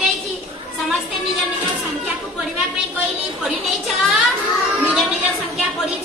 जाइए समस्ते निज निज संख्या को पढ़ा कहली पढ़ी नहीं निज निज संख्या पढ़ी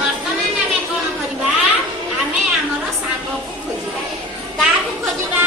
बर्तमान आम कौन करवा आम आमर सांग को खोजा क्या खोजा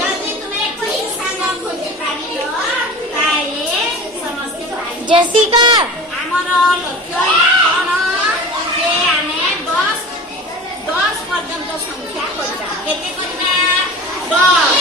जदि तुम्हें ठीक सांग खोजी पार समस्ते जसिका आमर लक्ष्य कौन जे आम 10 पर्यंत संख्या करवा केते करवा 10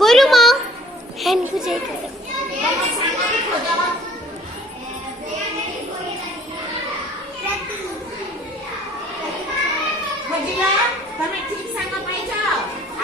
गुरु माँ हैंड पूजा तमें ठीक सांग पाइछ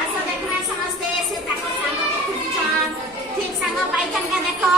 आस देखना समस्ते से ताको सांग को खुजिछन ठीक सांग पाइछन का देखो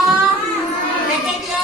देखे दियो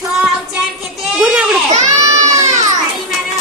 6 और 4 केते ताली मारो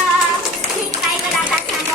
ठीक पाइ गला का सांग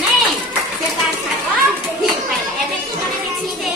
नहीं से तार सांग ठीक पाइला एबे की जने छी दे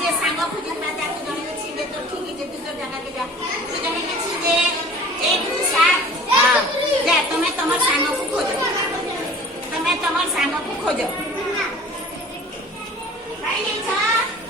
जे सांग खुजिन बा ताको जने छी दे तो ठीक जे तो जगह के जा तू जने छी दे 1 2 7 हां जे तुम्हें तमर सांग को खोजो तमर सांग को खोजो पाई छ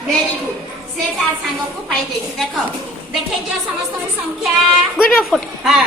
वेरी गुड से तार सांग को पाई दे देखो देखे जो समस्त संख्या गुरु फोटो हां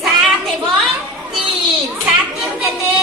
7 एवं 3 7 3 केते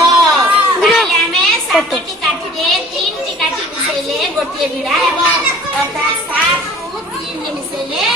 10 ताले हमें 7 टी काटी दे 3 टी काटी मिसेले गोटे बिड़ा एवं अर्थात 7 को 3 मिसेले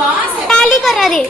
10 ताली करा रे